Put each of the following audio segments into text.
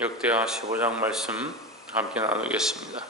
역대하 15장 말씀 함께 나누겠습니다.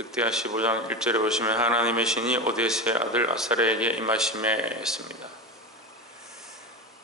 역대하 15장 1절에 보시면 하나님의 신이 오뎃의 아들 아사랴에게 임하심에 했습니다.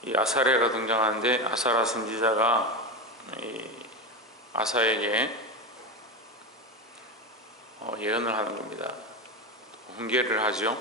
이 아사랴가 등장하는데 아사랴 선지자가 아사에게 예언을 하는 겁니다. 훈계를 하죠.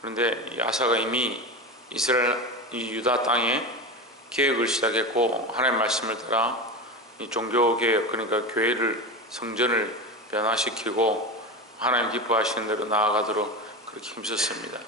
그런데 이 아사가 이미 이스라엘 이 유다 땅에 계획을 시작했고 하나님의 말씀을 따라 이 종교개혁, 그러니까 교회를 성전을 변화시키고 하나님 기뻐하시는 대로 나아가도록 그렇게 힘썼습니다.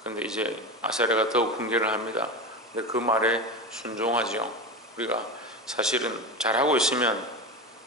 그런데 이제 아사랴가 더욱 훈계를 합니다. 근데 그 말에 순종하죠. 우리가 사실은 잘하고 있으면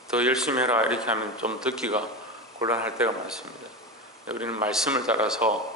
더 열심히 해라 이렇게 하면 좀 듣기가 곤란할 때가 많습니다. 우리는 말씀을 따라서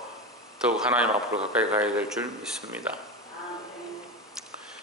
더욱 하나님 앞으로 가까이 가야 될 줄 믿습니다.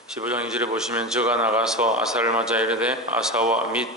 15장 2절에 보시면 저가 나가서 아사를 맞아 이르되 아사와 및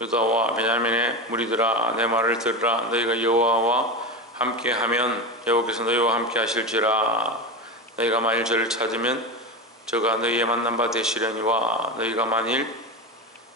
유다와 베냐민의 무리들아 내 말을 들으라. 너희가 여호와와 함께하면 여호와께서 너희와 함께 하실지라. 너희가 만일 저를 찾으면 저가 너희의 만난 바 되시려니와 너희가 만일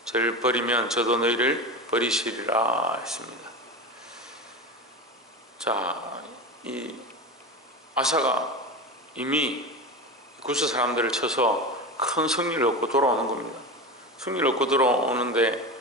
저를 버리면 저도 너희를 버리시리라 했습니다. 자, 이 아사가 이미 구스 사람들을 쳐서 큰 승리를 얻고 돌아오는 겁니다. 승리를 얻고 돌아오는데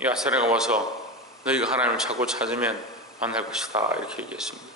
이 아사랴가 와서 너희가 하나님을 찾고 찾으면 만날 것이다 이렇게 얘기했습니다.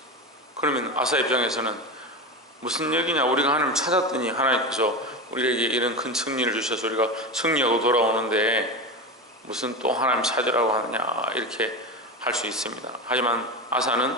그러면 아사 입장에서는 무슨 얘기냐, 우리가 하나님을 찾았더니 하나님께서 우리에게 이런 큰 승리를 주셔서 우리가 승리하고 돌아오는데 무슨 또 하나님 찾으라고 하느냐 이렇게 할 수 있습니다. 하지만 아사는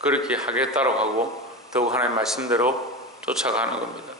그렇게 하겠다라고 하고 더욱 하나님 말씀대로 쫓아가는 겁니다.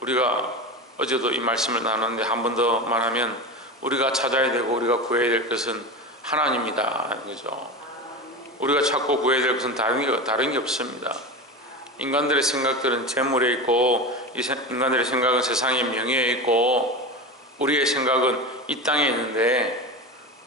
우리가 어제도 이 말씀을 나눴는데 한 번 더 말하면 우리가 찾아야 되고 우리가 구해야 될 것은 하나님이다 하는 거죠. 우리가 찾고 구해야 될 것은 다른 게 없습니다. 인간들의 생각들은 재물에 있고 인간들의 생각은 세상의 명예에 있고 우리의 생각은 이 땅에 있는데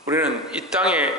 우리는 이 땅에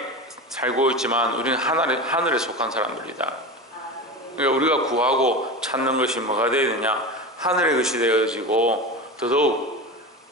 살고 있지만 우리는 하늘에 속한 사람들이다. 그러니까 우리가 구하고 찾는 것이 뭐가 되어야 되냐, 하늘의 것이 되어지고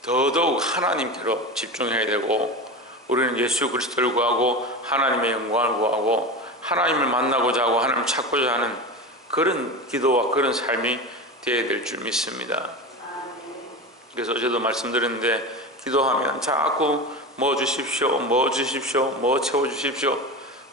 더더욱 하나님께로 집중해야 되고 우리는 예수 그리스도를 구하고 하나님의 영광을 구하고 하나님을 만나고자 하고 하나님을 찾고자 하는 그런 기도와 그런 삶이 되어야 될 줄 믿습니다. 그래서 어제도 말씀드렸는데 기도하면 자꾸 뭐 주십시오, 뭐 주십시오, 뭐 채워주십시오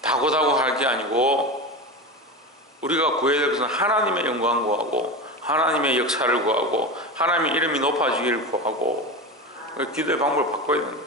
다고다고 할 게 아니고 우리가 구해야 될 것은 하나님의 영광 구하고 하나님의 역사를 구하고 하나님의 이름이 높아지기를 구하고 기도의 방법을 바꿔야 됩니다.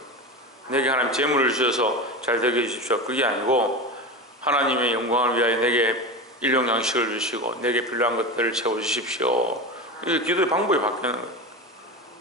내게 하나님 재물을 주셔서 잘 되게 해주십시오 그게 아니고 하나님의 영광을 위하여 내게 일용 양식을 주시고 내게 필요한 것들을 채워주십시오. 이게 기도의 방법이 바뀌는 거예요.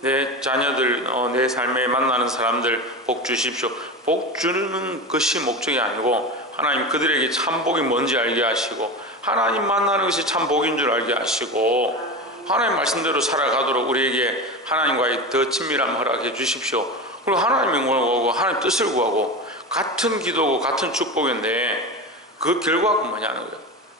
내 자녀들, 내 삶에 만나는 사람들 복 주십시오. 복 주는 것이 목적이 아니고 하나님 그들에게 참 복이 뭔지 알게 하시고 하나님 만나는 것이 참 복인 줄 알게 하시고 하나님 말씀대로 살아가도록 우리에게 하나님과의 더 친밀함 허락해 주십시오. 그리고 하나님 영광을 구하고 하나님 뜻을 구하고 같은 기도고 같은 축복인데 그 결과가 뭐냐는 거예요.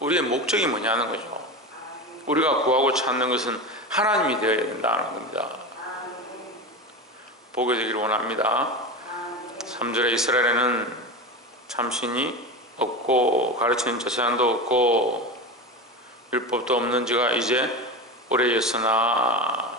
우리의 목적이 뭐냐는 거죠. 우리가 구하고 찾는 것은 하나님이 되어야 된다는 겁니다. 보게 되기를 원합니다. 3절에 이스라엘에는 참신이 없고 가르치는 제사장도 없고 율법도 없는 지가 이제 오래였으나,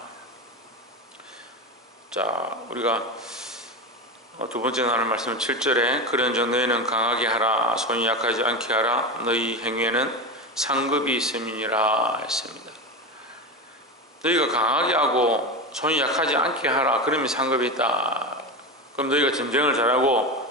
자, 우리가 두 번째 나눌 말씀은 7절에 그런즉 너희는 강하게 하라 손이 약하지 않게 하라 너희 행위에는 상급이 있음이니라 했습니다. 너희가 강하게 하고 손이 약하지 않게 하라 그러면 상급이 있다. 그럼 너희가 전쟁을 잘하고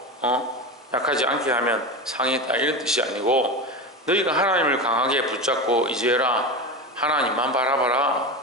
약하지 않게 하면 상이 있다 이런 뜻이 아니고 너희가 하나님을 강하게 붙잡고 의지해라. 하나님만 바라봐라.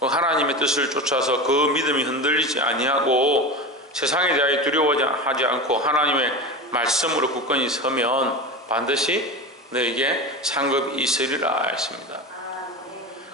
하나님의 뜻을 쫓아서 그 믿음이 흔들리지 아니하고 세상에 대하여 두려워하지 않고 하나님의 말씀으로 굳건히 서면 반드시 너에게 상급이 있으리라 했습니다.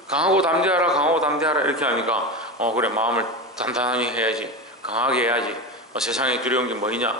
강하고 담대하라 강하고 담대하라 이렇게 하니까 그래 마음을 단단하게 해야지 강하게 해야지 세상에 두려운 게 뭐이냐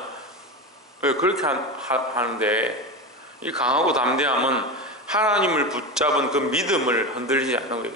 왜 그렇게 하는데 이 강하고 담대함은 하나님을 붙잡은 그 믿음을 흔들리지 않는 거예요.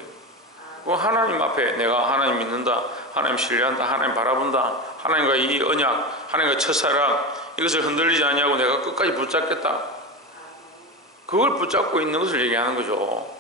하나님 앞에 내가 하나님 믿는다, 하나님 신뢰한다, 하나님 바라본다, 하나님과 이 언약, 하나님과 첫사랑, 이것을 흔들리지 아니하고 내가 끝까지 붙잡겠다. 그걸 붙잡고 있는 것을 얘기하는 거죠.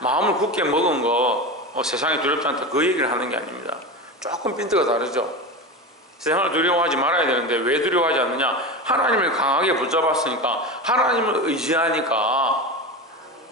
마음을 굳게 먹은 거 세상이 두렵지 않다, 그 얘기를 하는 게 아닙니다. 조금 핀트가 다르죠. 세상을 두려워하지 말아야 되는데 왜 두려워하지 않느냐? 하나님을 강하게 붙잡았으니까, 하나님을 의지하니까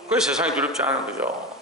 그게 세상이 두렵지 않은 거죠.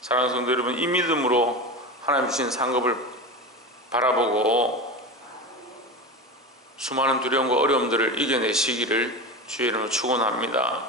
사랑하는 성도 여러분, 이 믿음으로 하나님 주신 상급을 바라보고 수많은 두려움과 어려움들을 이겨내시기를 주의 이름으로 축원합니다.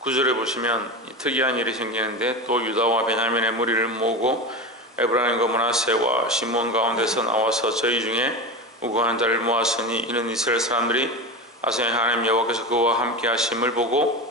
9절에 보시면 특이한 일이 생기는데, 또 유다와 베냐민의 무리를 모으고 에브라임과 므낫세와 시몬 가운데서 나와서 저희 중에 우고한 자를 모았으니, 이는 이스라엘 사람들이 아사의 하나님 여호와께서 그와 함께 하심을 보고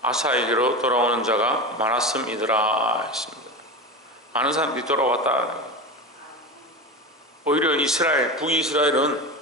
아사에게로 돌아오는 자가 많았음이더라 했습니다. 많은 사람들이 돌아왔다. 오히려 이스라엘, 북이스라엘은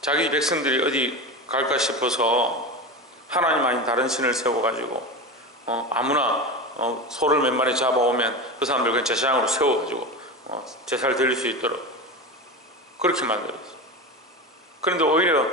자기 백성들이 어디 갈까 싶어서 하나님 아닌 다른 신을 세워가지고 아무나 소를 몇 마리 잡아오면 그 사람들 그냥 제사장으로 세워가지고 제사를 드릴 수 있도록 그렇게 만들었어요. 그런데 오히려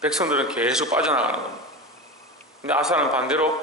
백성들은 계속 빠져나가는 겁니다. 근데 아사는 반대로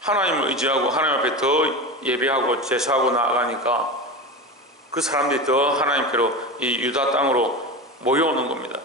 하나님을 의지하고 하나님 앞에 더 예배하고 제사하고 나아가니까 그 사람들이 더 하나님께로, 이 유다 땅으로 모여오는 겁니다.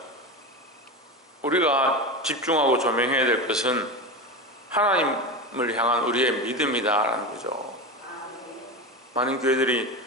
우리가 집중하고 조명해야 될 것은 하나님을 향한 우리의 믿음이다라는 거죠. 많은 교회들이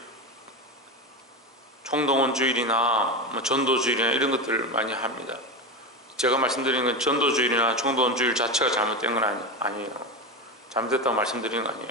총동원 주일이나 전도 주일이나 이런 것들을 많이 합니다. 제가 말씀드리는 건 전도 주일이나 총동원 주일 자체가 잘못된 건 아니에요. 잘못됐다고 말씀드리는 거 아니에요.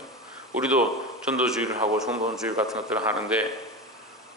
우리도 전도 주일을 하고 총동원 주일 같은 것들을 하는데,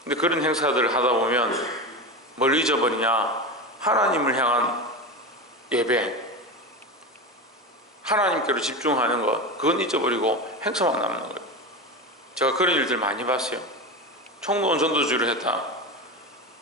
근데 그런 행사들을 하다 보면 뭘 잊어버리냐? 하나님을 향한 예배, 하나님께로 집중하는 것, 그건 잊어버리고 행사만 남는 거예요. 제가 그런 일들 많이 봤어요. 총동원 전도주의를 했다.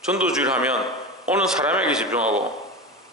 전도주의를 하면 오는 사람에게 집중하고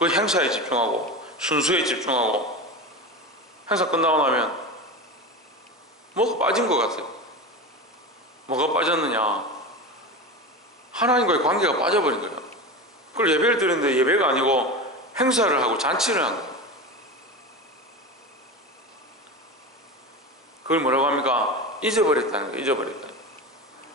그 행사에 집중하고 순수에 집중하고, 행사 끝나고 나면 뭐가 빠진 것 같아요. 뭐가 빠졌느냐? 하나님과의 관계가 빠져버린 거예요. 그걸 예배를 드리는데 예배가 아니고 행사를 하고 잔치를 한 거예요. 그걸 뭐라고 합니까? 잊어버렸다는 거예요. 잊어버렸다는 거예요.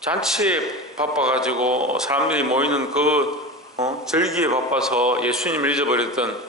잔치에 바빠가지고 사람들이 모이는 그 절기에 바빠서 예수님을 잊어버렸던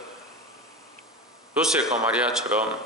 요셉과 마리아처럼,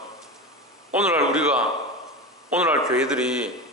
오늘날 교회들이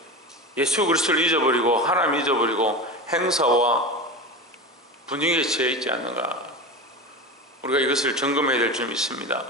예수 그리스도를 잊어버리고 하나님 잊어버리고 행사와 분위기에 취해 있지 않는가. 우리가 이것을 점검해야 될 점이 있습니다.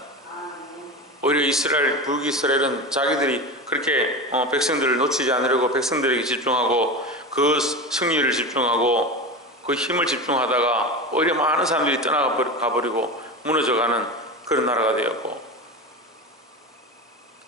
오히려 이스라엘, 북이스라엘은 자기들이 그렇게 백성들을 놓치지 않으려고 백성들에게 집중하고 그 승리를 집중하고 그 힘을 집중하다가 오히려 많은 사람들이 떠나가 버리고 무너져가는 그런 나라가 되었고,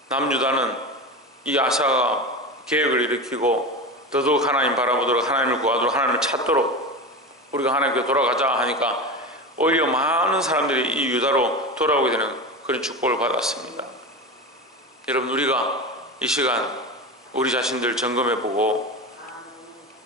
남유다는 이 아사가 계획을 일으키고 더더욱 하나님 바라보도록, 하나님을 구하도록, 하나님을 찾도록 우리가 하나님께 돌아가자 하니까 오히려 많은 사람들이 이 유다로 돌아오게 되는 그런 축복을 받았습니다. 여러분, 우리가 이 시간 우리 자신들 점검해보고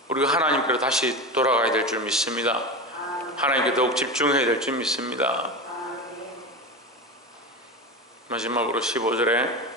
우리가 하나님께로 다시 돌아가야 될 줄 믿습니다. 하나님께 더욱 집중해야 될 줄 믿습니다. 마지막으로 15절에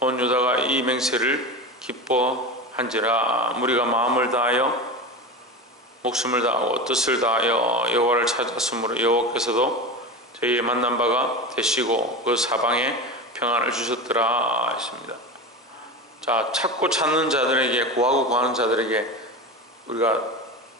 온 유다가 이 맹세를 기뻐한지라, 무리가 마음을 다하여 목숨을 다하고 뜻을 다하여 여호와를 찾았으므로 여호와께서도 저희의 만난 바가 되시고 그 사방에 평안을 주셨더라 했습니다. 자, 찾고 찾는 자들에게, 구하고 구하는 자들에게 우리가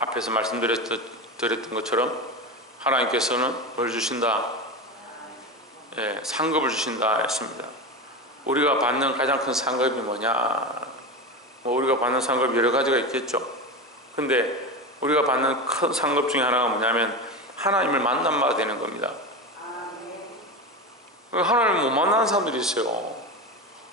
앞에서 말씀드렸던 것처럼 하나님께서는 뭘 주신다? 상급을 주신다 했습니다. 우리가 받는 가장 큰 상급이 뭐냐? 우리가 받는 상급이 여러 가지가 있겠죠. 근데 우리가 받는 큰 상급 중에 하나가 뭐냐면 하나님을 만난 바가 되는 겁니다. 하나님을 못 만나는 사람들이 있어요.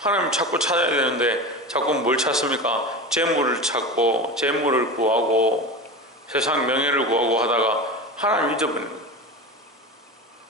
하나님을 찾고 찾아야 되는데 자꾸 뭘 찾습니까? 재물을 찾고 재물을 구하고 세상 명예를 구하고 하다가 하나님 잊어버리는 거예요.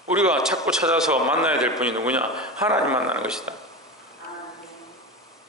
우리가 찾고 찾아서 만나야 될 분이 누구냐? 하나님 만나는 것이다.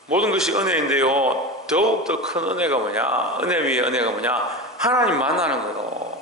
모든 것이 은혜인데요, 더욱더 큰 은혜가 뭐냐? 은혜 위에 은혜가 뭐냐? 하나님 만나는 거예요.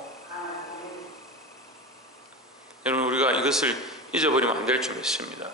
여러분, 우리가 이것을 잊어버리면 안 될 줄 믿습니다.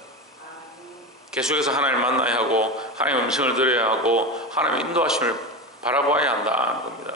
계속해서 하나님을 만나야 하고, 하나님의 음성을 들어야 하고, 하나님의 인도하심을 바라봐야 한다는 겁니다.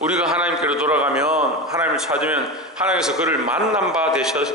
우리가 하나님께로 돌아가면, 하나님을 찾으면 하나님께서 그를 만난 바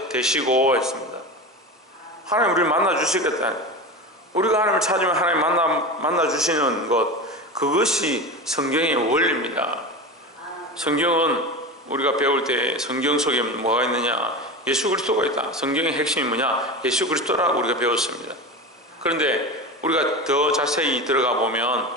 되시고 했습니다. 하나님 우리를 만나 주시겠다. 우리가 하나님을 찾으면 하나님 만나 주시는 것, 그것이 성경의 원리입니다. 성경은 우리가 배울 때 성경 속에 뭐가 있느냐? 예수 그리스도가 있다. 성경의 핵심이 뭐냐? 예수 그리스도라고 우리가 배웠습니다. 그런데 우리가 더 자세히 들어가 보면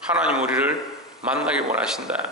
하나님 우리를 만나기 원하신다.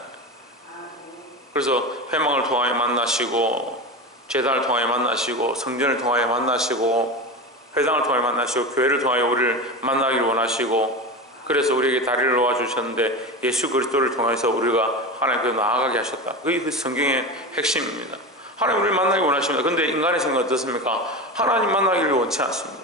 그래서 회망을 통하여 만나시고, 제단을 통하여 만나시고, 성전을 통하여 만나시고, 회당을 통하여 만나시고, 교회를 통하여 우리를 만나기를 원하시고, 그래서 우리에게 다리를 놓아주셨는데 예수 그리스도를 통해서 우리가 하나님께로 나아가게 하셨다. 그게 그 성경의 핵심입니다. 하나님 우리를 만나기 원하십니다. 그런데 인간의 생각은 어떻습니까? 하나님 만나기를 원치 않습니다.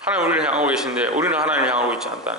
하나님 우리를 향하고 계신데 우리는 하나님을 향하고 있지 않다.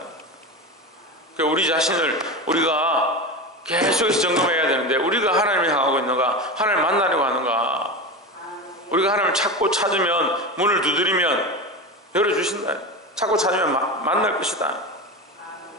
그러니까 우리 자신을 우리가 계속해서 점검해야 되는데, 우리가 하나님을 향하고 있는가? 하나님을 만나려고 하는가? 우리가 하나님을 찾고 찾으면, 문을 두드리면 열어주신다. 찾고 찾으면 만날 것이다.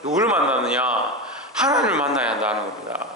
누구를 만나느냐? 하나님을 만나야 한다는 겁니다.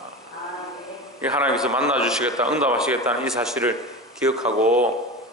하나님께서 만나주시겠다, 응답하시겠다는 이 사실을 기억하고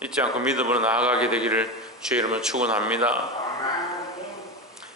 잊지 않고 믿음으로 나아가게 되기를 주의 이름으로 축원합니다.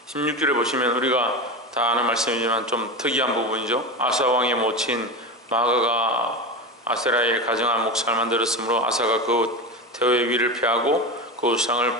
16절에 보시면 우리가 다 아는 말씀이지만 좀 특이한 부분이죠. 아사 왕의 모친 마아가가 아세라에 가정한 목상을 만들었으므로 아사가 그 태호의 위를 피하고 그 우상을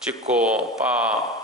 찍고 빠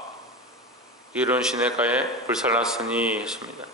이런 시내가에 불살랐으니 했습니다.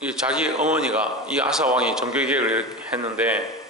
이 자기 어머니가, 이 아사 왕이 정교계획을 했는데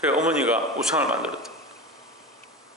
그 어머니가 우상을 만들었다.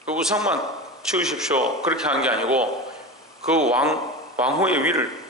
그 우상만 치우십시오 그렇게 한 게 아니고 그 왕후의 위를,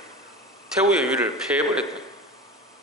태후의 위를 폐해버렸다.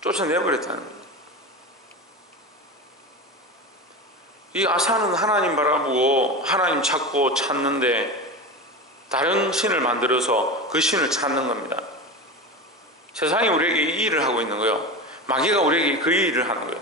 쫓아내버렸다는 겁니다. 이 아사는 하나님 바라보고 하나님 찾고 찾는데 다른 신을 만들어서 그 신을 찾는 겁니다. 세상이 우리에게 이 일을 하고 있는 거예요. 마귀가 우리에게 그 일을 하는 거예요.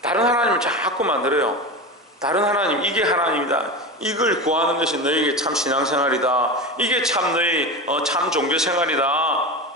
다른 하나님을 자꾸 만들어요. 다른 하나님, 이게 하나님이다. 이걸 구하는 것이 너에게 참 신앙생활이다. 이게 참 너의 참 종교생활이다.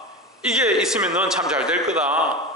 이게 있으면 넌 참 잘 될 거다.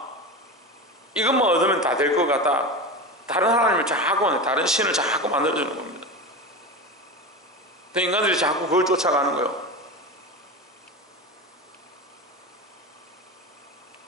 이것만 얻으면 다 될 것 같다. 다른 하나님을 자꾸, 다른 신을 자꾸 만들어주는 겁니다. 인간들이 자꾸 그걸 쫓아가는 거예요.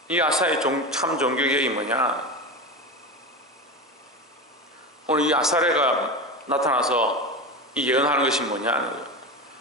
이 아사의 참 종교계획이 뭐냐? 오늘 이 아사레가 나타나서 이 예언하는 것이 뭐냐는 거예요.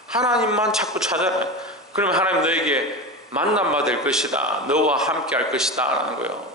하나님만 자꾸 찾아라. 그러면 하나님 너에게 만남 받을 것이다. 너와 함께 할 것이다 라는 거예요.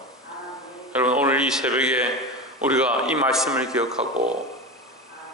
여러분, 오늘 이 새벽에 우리가 이 말씀을 기억하고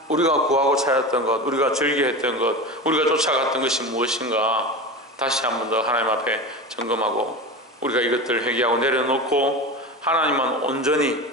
우리가 구하고 찾았던 것, 우리가 즐겨했던 것, 우리가 쫓아갔던 것이 무엇인가 다시 한 번 더 하나님 앞에 점검하고 우리가 이것들을 회개하고 내려놓고 하나님만 온전히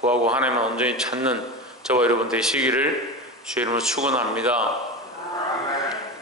구하고 하나님만 온전히 찾는 저와 여러분 되시기를 주의 이름으로 축원합니다.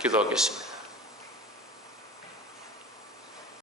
기도하겠습니다.